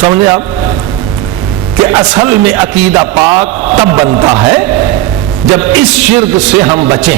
سمجھے آپ کہ اصل میں عقیدہ پاک تب بنتا ہے جب اس شرک سے ہم بچیں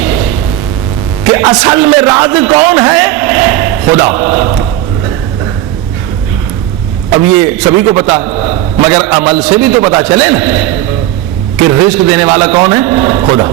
کہ اصل میں رازق کون ہے؟ خدا۔ اب یہ سبھی کو پتا ہے، مگر عمل سے بھی تو پتا چلے نا کہ رزق دینے والا کون ہے؟ خدا۔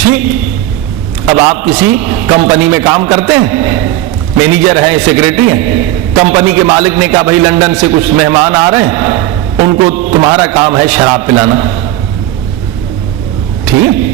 ٹھیک، اب آپ کسی کمپنی میں کام کرتے ہیں، مینیجر ہیں، سیکریٹری ہیں، کمپنی کے مالک نے کہا بھائی لندن سے کچھ مہمان آ رہے ہیں، ان کو تمہارا کام ہے شراب پلانا۔ ٹھیک،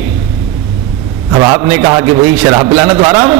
اب آپ نے کہا کہ بھئی شراب پلانا تو حرام ہے،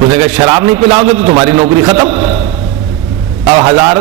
اس نے کہا شراب نہیں پلاؤ گے تو تمہاری نوکری ختم۔ اب 1000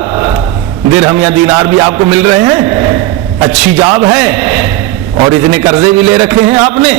درہم یا دینار بھی آپ کو مل رہے ہیں، اچھی جاب ہے، اور اتنے قرضے بھی لے رکھے ہیں آپ نے۔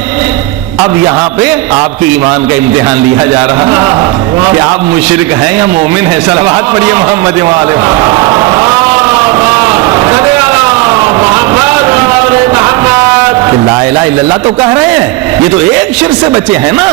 اب یہاں پہ آپ کے ایمان کا امتحان لیا جا رہا ہے کہ آپ مشرک ہیں یا مومن ہیں۔ صلوات پڑھیے محمد وآلہ۔ لا الہ الا اللہ تو کہہ رہے ہیں، یہ تو ایک شرک سے بچے ہیں نا،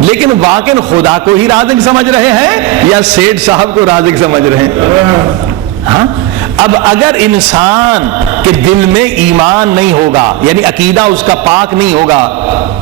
لیکن واقعی خدا کو ہی رازق سمجھ رہے ہیں یا سیٹھ صاحب کو رازق سمجھ رہے ہیں؟ ہاں، اب اگر انسان کے دل میں ایمان نہیں ہوگا، یعنی عقیدہ اس کا پاک نہیں ہوگا،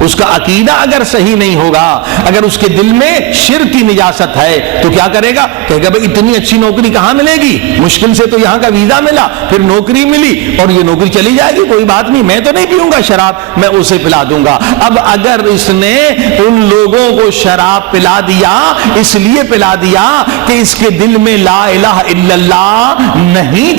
اس کا عقیدہ اگر صحیح نہیں ہوگا، اگر اس کے دل میں شرک کی نجاست ہے تو کیا کرے گا؟ کہے گا بھئی اتنی اچھی نوکری کہاں ملے گی، مشکل سے تو یہاں کا ویزا ملا، پھر نوکری ملی اور یہ نوکری چلی جائے گی، کوئی بات نہیں، میں تو نہیں پیوں گا شراب، میں اسے پلا دوں گا۔ اب اگر اس نے ان لوگوں کو شراب پلا دیا، اس لیے پلا دیا کہ اس کے دل میں لا الہ الا اللہ نہیں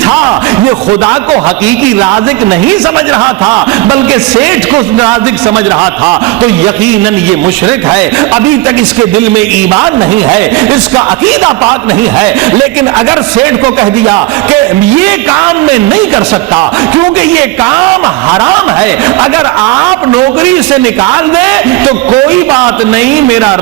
تھا، یہ خدا کو حقیقی رازق نہیں سمجھ رہا تھا بلکہ سیٹھ کو رازق سمجھ رہا تھا، تو یقیناً یہ مشرک ہے، ابھی تک اس کے دل میں ایمان نہیں ہے، اس کا عقیدہ پاک نہیں ہے۔ لیکن اگر سیٹھ کو کہہ دیا کہ یہ کام میں نہیں کر سکتا کیونکہ یہ کام حرام ہے، اگر آپ نوکری سے نکال دیں تو کوئی بات نہیں، میرا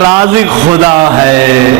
رازق خدا ہے۔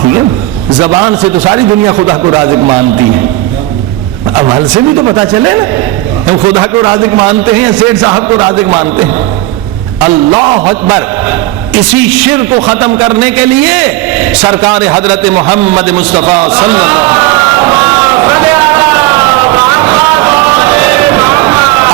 ٹھیک ہے، زبان سے تو ساری دنیا خدا کو رازق مانتی ہے، عمل سے بھی تو پتا چلے نا ہم خدا کو رازق مانتے ہیں یا سیٹھ صاحب کو رازق مانتے ہیں۔ اللہ اکبر۔ اسی شرک کو ختم کرنے کے لیے سرکار حضرت محمد مصطفیٰ صلی اللہ علیہ وسلم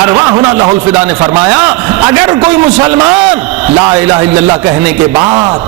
ارواحنا لہ الفدا نے فرمایا، اگر کوئی مسلمان لا الہ الا اللہ کہنے کے بعد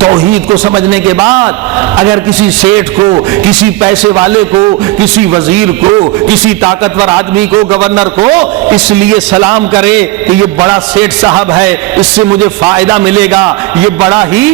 توحید کو سمجھنے کے بعد اگر کسی سیٹھ کو، کسی پیسے والے کو، کسی وزیر کو، کسی طاقتور آدمی کو، گورنر کو اس لیے سلام کرے کہ یہ بڑا سیٹھ صاحب ہے، اس سے مجھے فائدہ ملے گا، یہ بڑا ہی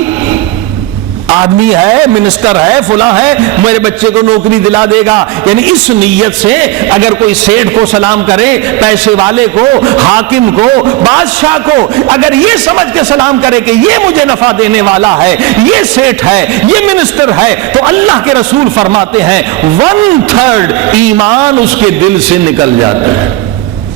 آدمی ہے، منسٹر ہے، فلاں ہے، میرے بچے کو نوکری دلا دے گا، یعنی اس نیت سے اگر کوئی سیٹھ کو سلام کرے، پیسے والے کو، حاکم کو، بادشاہ کو، اگر یہ سمجھ کے سلام کرے کہ یہ مجھے نفع دینے والا ہے، یہ سیٹھ ہے، یہ منسٹر ہے، تو اللہ کے رسول فرماتے ہیں 1/3 ایمان اس کے دل سے نکل جاتا ہے۔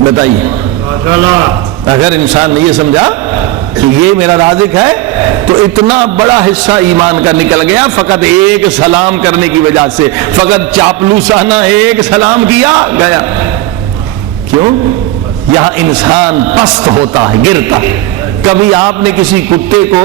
بتائیے اگر انسان نے یہ سمجھا کہ یہ میرا رازق ہے تو اتنا بڑا حصہ ایمان کا نکل گیا فقط ایک سلام کرنے کی وجہ سے، فقط چاپلوسانہ ایک سلام کیا گیا۔ کیوں؟ یہاں انسان پست ہوتا ہے، گرتا ہے۔ کبھی آپ نے کسی کتے کو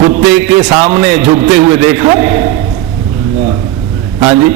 کتے کے سامنے جھکتے ہوئے دیکھا؟ ہاں جی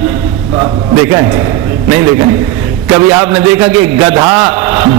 دیکھا ہے؟ نہیں دیکھا ہے؟ کبھی آپ نے دیکھا کہ گدھا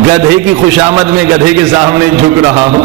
گدھے کی خوشامد میں گدھے کے سامنے جھک رہا ہو؟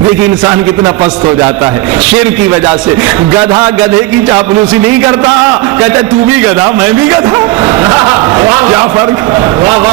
دیکھیں انسان کتنا پست ہو جاتا ہے شرک کی وجہ سے۔ گدھا گدھے کی چاپلوسی نہیں کرتا، کہتا ہے تو بھی گدھا میں بھی گدھا، کیا فرق؟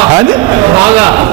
ہاں جی؟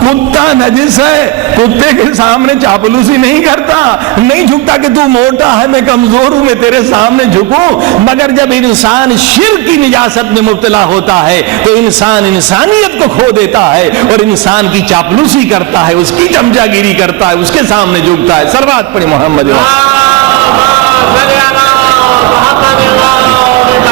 کتا نجس ہے، کتے کے سامنے چاپلوسی نہیں کرتا، نہیں جھکتا کہ تو موٹا ہے میں کمزور ہوں میں تیرے سامنے جھکوں۔ مگر جب انسان شرک کی نجاست میں مبتلا ہوتا ہے تو انسان انسانیت کو کھو دیتا ہے اور انسان کی چاپلوسی کرتا ہے، اس کی چمچا گیری کرتا ہے، اس کے سامنے جھکتا ہے۔ سلوات پڑھی محمد۔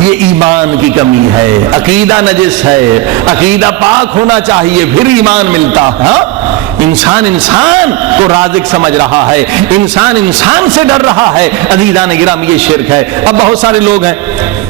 یہ ایمان کی کمی ہے، عقیدہ نجس ہے، عقیدہ پاک ہونا چاہیے پھر ایمان ملتا ہے۔ انسان کو رازق سمجھ رہا ہے، انسان سے ڈر رہا ہے۔ عزیزان گرامی یہ شرک ہے۔ اب بہت سارے لوگ ہیں،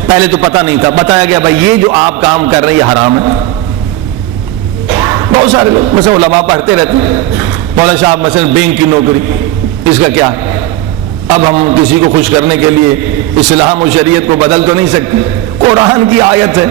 پہلے تو پتہ نہیں تھا، بتایا گیا بھائی یہ جو آپ کام کر رہے ہیں یہ حرام ہے۔ بہت سارے لوگ مثلا علماء پڑھتے رہتے ہیں، مولانا صاحب مثلا بینک کی نوکری، اس کا کیا؟ اب ہم کسی کو خوش کرنے کے لیے اسلام و شریعت کو بدل تو نہیں سکتے، قرآن کی آیت ہے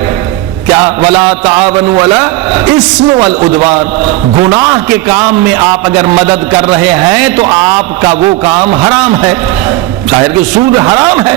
کیا؟ وَلَا تَعَاوَنُوا عَلَىٰ الْإِثْمِ وَالْعُدْوَانِ، گناہ کے کام میں آپ اگر مدد کر رہے ہیں تو آپ کا وہ کام حرام ہے۔ ظاہر کہ سود حرام ہے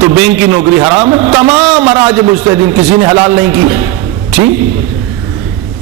تو بینک کی نوکری حرام ہے۔ تمام مراج مجتہدین کسی نے حلال نہیں کی، ٹھیک،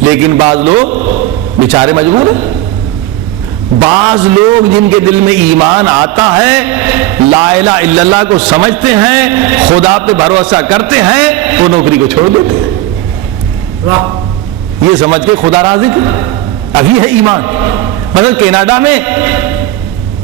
لیکن بعض لوگ بیچارے مجبور ہیں۔ بعض لوگ جن کے دل میں ایمان آتا ہے، لا الہ الا اللہ کو سمجھتے ہیں، خدا پہ بھروسہ کرتے ہیں، وہ نوکری کو چھوڑ دیتے ہیں یہ سمجھ کے خدا رازق ہے۔ ابھی ہے ایمان۔ مثلا کینیڈا میں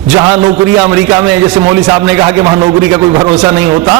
جہاں نوکریاں امریکہ میں جیسے مولوی صاحب نے کہا کہ وہاں نوکری کا کوئی بھروسہ نہیں ہوتا،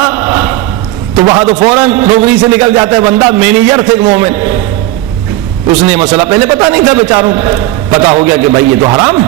تو وہاں تو فوراً نوکری سے نکل جاتا ہے بندہ۔ مینیجر تھے ایک مومن، اس نے مسئلہ پہلے پتا نہیں تھا بیچاروں، پتا ہو گیا کہ بھائی یہ تو حرام ہے۔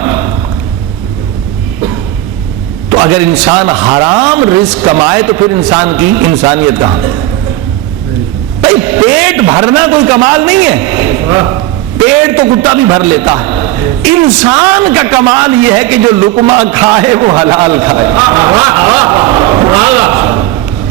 تو اگر انسان حرام رزق کمائے تو پھر انسان کی انسانیت کہاں؟ بھائی پیٹ بھرنا کوئی کمال نہیں ہے، پیٹ تو کتا بھی بھر لیتا ہے۔ انسان کا کمال یہ ہے کہ جو لقمہ کھائے وہ حلال کھائے،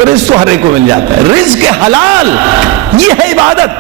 رزق تو ہر ایک کو مل جاتا ہے۔ رزق حلال یہ ہے عبادت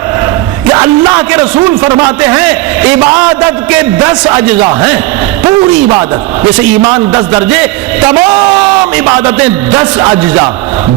کہ اللہ کے رسول فرماتے ہیں عبادت کے 10 اجزاء ہیں، پوری عبادت جیسے ایمان 10 درجے، تمام عبادتیں 10 اجزاء،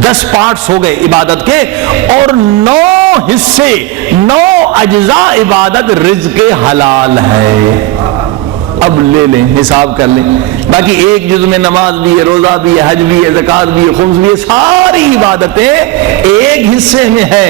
10 پارٹس ہو گئے عبادت کے، اور 9 حصے، 9 اجزاء عبادت رزق حلال ہے۔ اب لے لیں، حساب کر لیں، باقی ایک جز میں نماز بھی ہے، روزہ بھی ہے، حج بھی ہے، زکوٰۃ بھی ہے، خمس بھی ہے، ساری عبادتیں ایک حصے میں ہے۔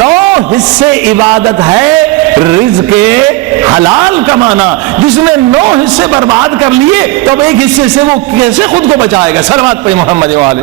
9 حصے عبادت ہے رزق حلال کمانا، جس نے 9 حصے برباد کر لیے تو اب ایک حصے سے وہ کیسے خود کو بچائے گا؟ صلوات پہ محمد والے۔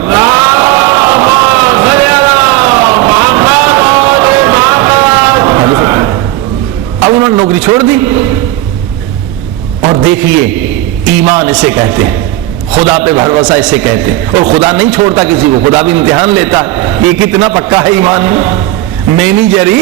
اب انہوں نے نوکری چھوڑ دی، اور دیکھیے ایمان اسے کہتے ہیں، خدا پہ بھروسہ اسے کہتے ہیں، اور خدا نہیں چھوڑتا کسی کو، خدا بھی امتحان لیتا ہے یہ کتنا پکا ہے ایمان میں۔ مینیجری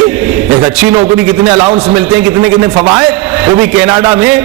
ایک اچھی نوکری، کتنے الاؤنس ملتے ہیں، کتنے فوائد، وہ بھی کینیڈا میں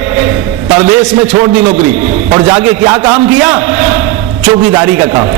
پردیس میں چھوڑ دی نوکری اور جا کے کیا کام کیا؟ چوکیداری کا کام۔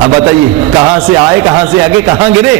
اب بتائیے کہاں سے آئے، کہاں سے آگے، کہاں گرے؟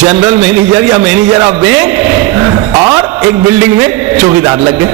جنرل مینیجر یا مینیجر آف بینک، اور ایک بلڈنگ میں چوکیدار لگ گئے۔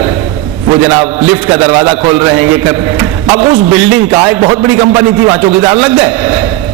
وہ جناب لفٹ کا دروازہ کھول رہے ہیں، یہ کر رہے ہیں۔ اب اس بلڈنگ کا ایک بہت بڑی کمپنی تھی، وہاں چوکیدار لگ گئے،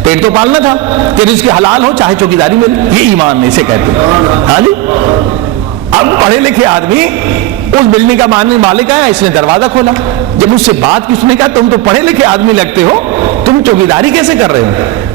پیٹ تو پالنا تھا کہ رزق حلال ہو چاہے چوکیداری ملے، یہ ایمان اسے کہتے ہیں۔ ہاں جی، اب پڑھے لکھے آدمی اس بلڈنگ کا مالک آیا، اس نے دروازہ کھولا، جب اس سے بات کی، اس نے کہا تم تو پڑھے لکھے آدمی لگتے ہو، تم چوکیداری کیسے کر رہے ہو؟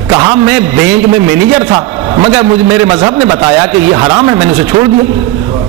کہا میں بینک میں مینیجر تھا، مگر میرے مذہب نے بتایا کہ یہ حرام ہے، میں نے اسے چھوڑ دیا۔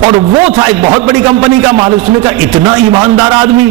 اور وہ تھا ایک بہت بڑی کمپنی کا مالک، اس نے کہا اتنا ایماندار آدمی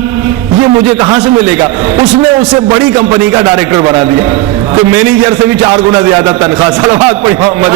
یہ مجھے کہاں سے ملے گا؟ اس نے اسے بڑی کمپنی کا ڈائریکٹر بنا دیا کہ مینیجر سے بھی 4 گنا زیادہ تنخواہ۔ صلوات پڑھی محمد۔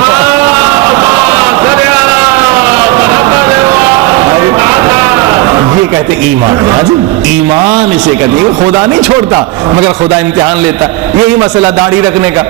یہ کہتے ایمان۔ ہاں جی، ایمان اسے کہتے ہیں۔ خدا نہیں چھوڑتا مگر خدا امتحان لیتا۔ یہی مسئلہ داڑھی رکھنے کا،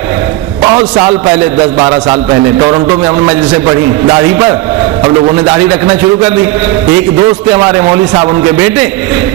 بہت سال پہلے، 10-12 سال پہلے ٹورنٹو میں ہم نے مجلسیں پڑھی داڑھی پر، اب لوگوں نے داڑھی رکھنا شروع کر دی۔ ایک دوست تھے ہمارے مولوی صاحب، ان کے بیٹے،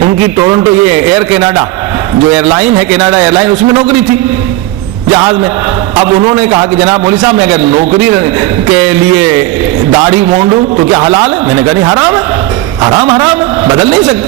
ان کی ٹورنٹو یہ ایئر کینیڈا جو ایئر لائن ہے، کینیڈا ایئر لائن، اس میں نوکری تھی جہاز میں۔ اب انہوں نے کہا کہ جناب مولوی صاحب میں اگر نوکری کے لیے داڑھی مونڈوں تو کیا حلال ہے؟ میں نے کہا نہیں، حرام ہے، حرام ہے، بدل نہیں سکتے۔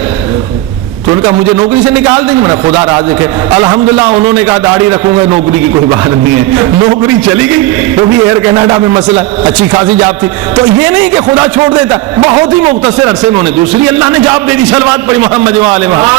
تو ان کا مجھے نوکری سے نکال دیں گے؟ میں نے خدا رازق ہے، الحمدللہ انہوں نے کہا داڑھی رکھوں گا، نوکری کی کوئی بات نہیں ہے، نوکری چلی گئی، وہ بھی ایئر کینیڈا میں، مسئلہ اچھی خاصی جاب تھی۔ تو یہ نہیں کہ خدا چھوڑ دیتا، بہت ہی مختصر عرصے میں انہوں نے دوسری اللہ نے جاب دے دی۔ صلوات پڑھی محمد و آل محمد۔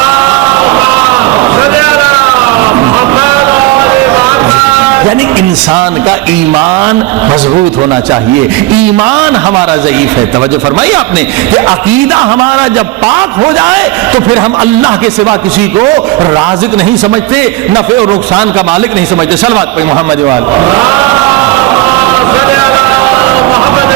یعنی انسان کا ایمان مضبوط ہونا چاہیے، ایمان ہمارا ضعیف ہے۔ توجہ فرمائی آپ نے کہ عقیدہ ہمارا جب پاک ہو جائے تو پھر ہم اللہ کے سوا کسی کو رازق نہیں سمجھتے، نفع اور نقصان کا مالک نہیں سمجھتے۔ صلوات پہ محمد و آل۔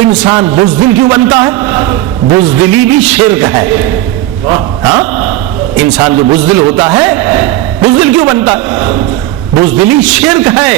انسان بزدل کیوں بنتا ہے؟ بزدلی بھی شرک ہے۔ ہاں، انسان جو بزدل ہوتا ہے، بزدل کیوں بنتا ہے؟ بزدلی شرک ہے۔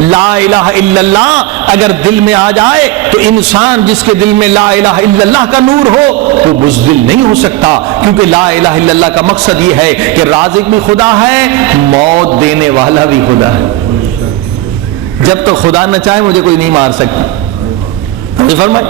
لا الہ الا اللہ اگر دل میں آ جائے تو انسان جس کے دل میں لا الہ الا اللہ کا نور ہو تو بزدل نہیں ہو سکتا، کیونکہ لا الہ الا اللہ کا مقصد یہ ہے کہ رازق بھی خدا ہے، موت دینے والا بھی خدا ہے۔ جب تک خدا نہ چاہے مجھے کوئی نہیں مار سکتا۔ فرمائے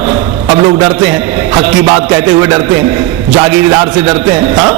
اب لوگ ڈرتے ہیں، حق کی بات کہتے ہوئے ڈرتے ہیں، جاگیردار سے ڈرتے ہیں، ہاں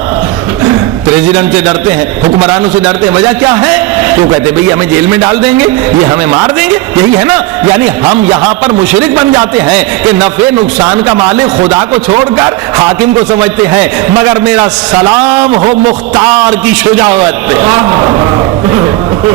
پریزیڈنٹ سے ڈرتے ہیں، حکمرانوں سے ڈرتے ہیں۔ وجہ کیا ہے؟ تو کہتے ہیں بھئی ہمیں جیل میں ڈال دیں گے، یہ ہمیں مار دیں گے، یہی ہے نا۔ یعنی ہم یہاں پر مشرک بن جاتے ہیں کہ نفع نقصان کا مالک خدا کو چھوڑ کر حاکم کو سمجھتے ہیں۔ مگر میرا سلام ہو مختار کی شجاعت پہ۔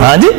ہاں جی،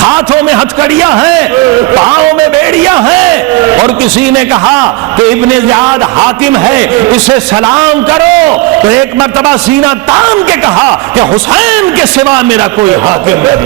ہاتھوں میں ہتھکڑیاں ہیں، پاؤں میں بیڑیاں ہیں، اور کسی نے کہا کہ ابن زیاد حاکم ہے، اسے سلام کرو، تو ایک مرتبہ سینہ تان کے کہا کہ حسین کے سوا میرا کوئی حاکم نہیں۔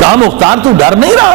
کہا مختار تو ڈر نہیں رہا؟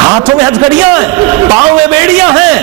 ہاتھوں میں ہتھکڑیاں ہیں، پاؤں میں بیڑیاں ہیں،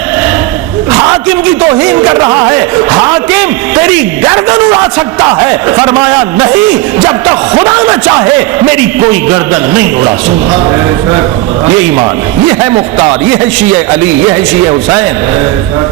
حاکم کی توہین کر رہا ہے، حاکم تیری گردن اڑا سکتا ہے۔ فرمایا نہیں، جب تک خدا نہ چاہے میری کوئی گردن نہیں اڑا سکتا۔ یہ ایمان، یہ ہے مختار، یہ ہے شیعہ علی، یہ ہے شیعہ حسین،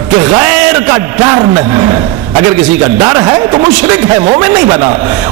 کہ غیر کا ڈر نہیں۔ اگر کسی کا ڈر ہے تو مشرک ہے، مومن نہیں بنا،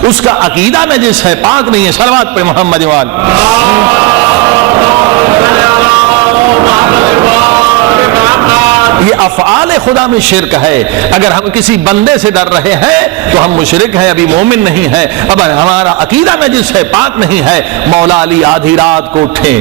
اس کا عقیدہ نجس ہے، پاک نہیں ہے۔ صلوات پہ محمد وآل۔ یہ افعال خدا میں شرک ہے۔ اگر ہم کسی بندے سے ڈر رہے ہیں تو ہم مشرک ہیں، ابھی مومن نہیں ہے، اب ہمارا عقیدہ نجس ہے، پاک نہیں ہے۔ مولا علی آدھی رات کو اٹھے،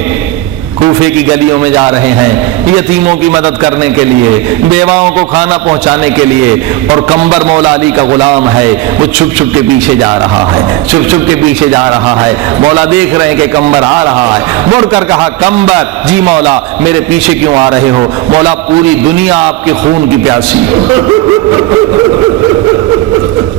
کوفے کی گلیوں میں جا رہے ہیں یتیموں کی مدد کرنے کے لیے، بیواؤں کو کھانا پہنچانے کے لیے، اور کمبر مولا علی کا غلام ہے، وہ چھپ چھپ کے پیچھے جا رہا ہے، چھپ چھپ کے پیچھے جا رہا ہے۔ مولا دیکھ رہے ہیں کہ کمبر آ رہا ہے، مڑ کر کہا کمبر جی مولا میرے پیچھے کیوں آ رہے ہو؟ مولا پوری دنیا آپ کے خون کی پیاسی ہے،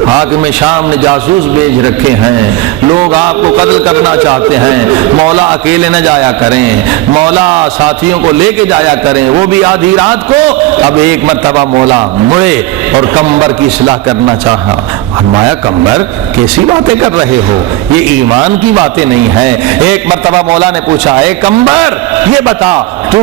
حاکم شام نے جاسوس بھیج رکھے ہیں، لوگ آپ کو قتل کرنا چاہتے ہیں، مولا اکیلے نہ جایا کریں، مولا ساتھیوں کو لے کے جایا کریں، وہ بھی آدھی رات کو۔ اب ایک مرتبہ مولا مڑے اور کمبر کی اصلاح کرنا چاہا۔ فرمایا کمبر کیسی باتیں کر رہے ہو، یہ ایمان کی باتیں نہیں ہیں۔ ایک مرتبہ مولا نے پوچھا اے کمبر یہ بتا تو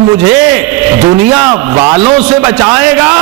مجھے دنیا والوں سے بچائے گا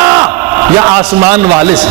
یا آسمان والے سے؟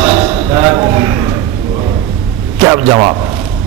کیا جواب،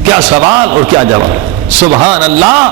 کیا سوال اور کیا جواب! سبحان اللہ!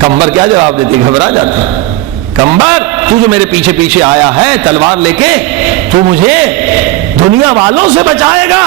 کمبر کیا جواب دیتے؟ گھبرا جاتے، پیغمبر تو جو میرے پیچھے پیچھے آیا ہے تلوار لے کے، تو مجھے دنیا والوں سے بچائے گا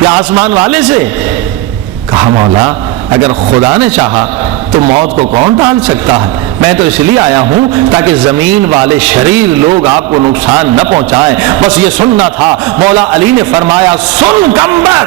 یا آسمان والے سے؟ کہا مولا اگر خدا نے چاہا تو موت کو کون ٹال سکتا ہے؟ میں تو اس لیے آیا ہوں تاکہ زمین والے شریر لوگ آپ کو نقصان نہ پہنچائیں، بس یہ سننا تھا۔ مولا علی نے فرمایا سن کمبر،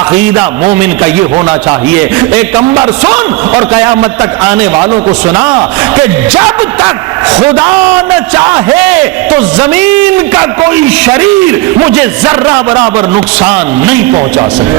عقیدہ مومن کا یہ ہونا چاہیے، اے کمبر سن، اور قیامت تک آنے والوں کو سنا کہ جب تک خدا نہ چاہے تو زمین کا کوئی شریر مجھے ذرہ برابر نقصان نہیں پہنچا سکتا۔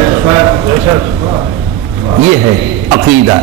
یہ ہے عقیدہ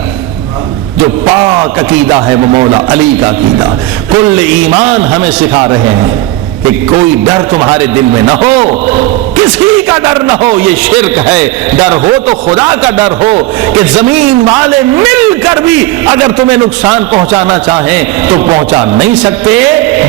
جو پاک عقیدہ ہے، وہ مولا علی کا عقیدہ۔ کل ایمان ہمیں سکھا رہے ہیں کہ کوئی ڈر تمہارے دل میں نہ ہو، کسی کا ڈر نہ ہو، یہ شرک ہے۔ ڈر ہو تو خدا کا ڈر ہو کہ زمین والے مل کر بھی اگر تمہیں نقصان پہنچانا چاہیں تو پہنچا نہیں سکتے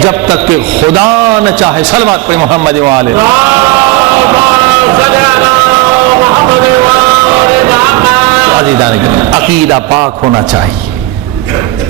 جب تک کہ خدا نہ چاہے۔ صلوات پہ محمد والے عقیدہ پاک ہونا چاہیے۔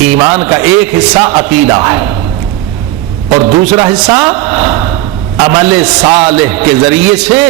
ایمان کا ایک حصہ عقیدہ ہے اور دوسرا حصہ عمل صالح کے ذریعے سے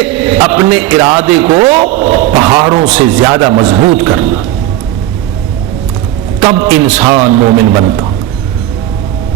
اپنے ارادے کو پہاڑوں سے زیادہ مضبوط کرنا، تب انسان مومن بنتا۔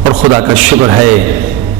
اور خدا کا شکر ہے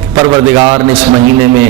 کہ پروردگار نے اس مہینے میں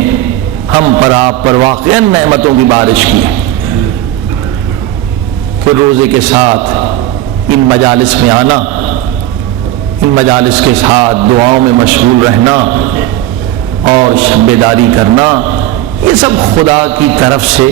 ہم پر آپ پر واقعاً نعمتوں کی بارش کی ہے کہ روزے کے ساتھ ان مجالس میں آنا، ان مجالس کے ساتھ دعاؤں میں مشغول رہنا اور شب بیداری کرنا، یہ سب خدا کی طرف سے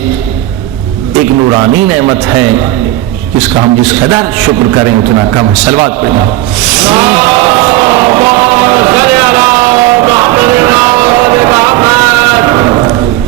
ایک نورانی نعمت ہے جس کا ہم جس قدر شکر کریں اتنا کم ہے۔ صلوات پڑھنا۔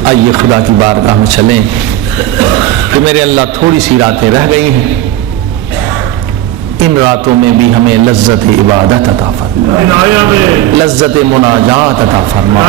آئیے خدا کی بارگاہ میں چلیں کہ میرے اللہ تھوڑی سی راتیں رہ گئی ہیں، ان راتوں میں بھی ہمیں لذت عبادت عطا فرما، لذت مناجات عطا فرما،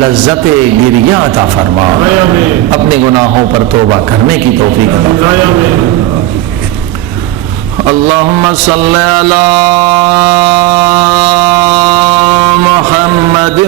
لذت گریہ عطا فرما، اپنے گناہوں پر توبہ کرنے کی توفیق عطا فرما۔ اللہم صلی علی محمد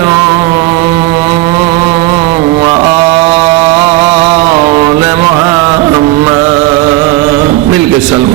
مل کے سلم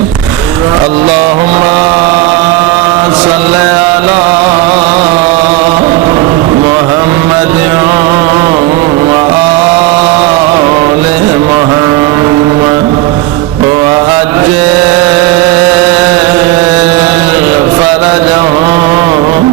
اللہم صلی علی محمد وآل محمد وعجل فرجهم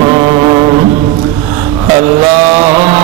اللہم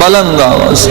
بلند آواز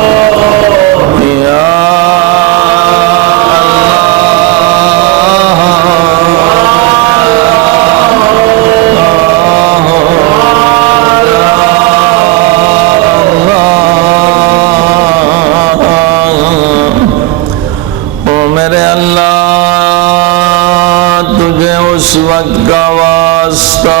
وقت کا واسطہ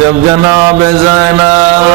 جب جناب زینب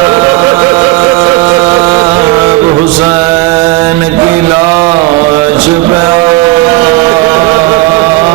حسین کی لاش پہ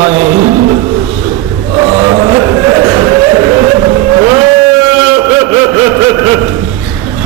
آئی،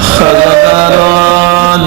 خدا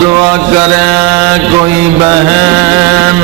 دعا کریں کوئی بہن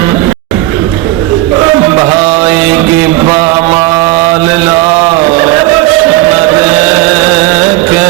بھائی کی پامال لاش نہ دیکھے،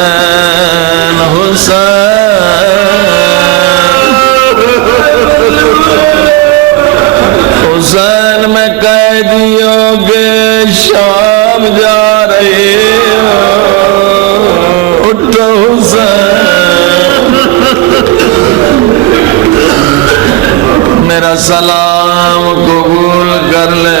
سلام قبول کر لے۔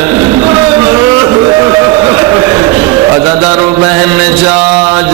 عزادار و بہن نے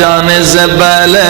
جانے سے پہلے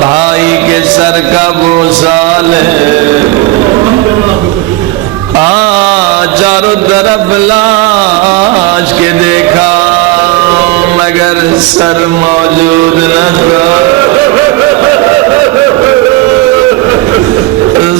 بھائی کے سر کا بوسہ لے۔ چاروں طرف لاش کے دیکھا مگر سر موجود نہ تھا۔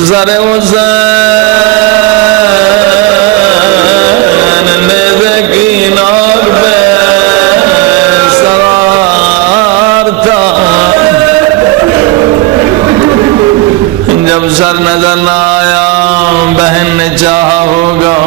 سر حسین نیزے کی نوک پہ سوار تھا۔ جب سر نظر نہ آیا بہن نے چاہا ہوگا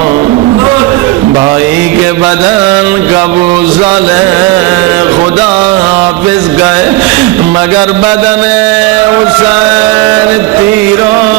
بھائی کے بدن کا بوسہ لے۔ خدا حافظ گئے مگر بدن حسین تیروں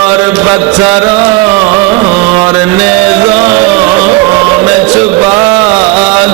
اور پتھروں اور نیزوں میں چھپا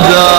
جا۔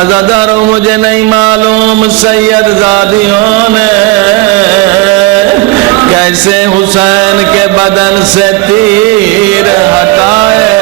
عزاداروں مجھے نہیں معلوم سید زادیوں نے کیسے حسین کے بدن سے تیر ہٹائے،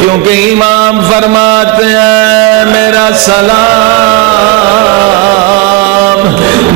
کیونکہ امام فرماتے ہیں میرا سلام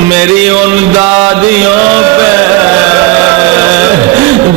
میری ان دادیوں پہ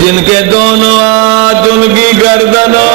جن کے دونوں ہاتھ ان کی گردنوں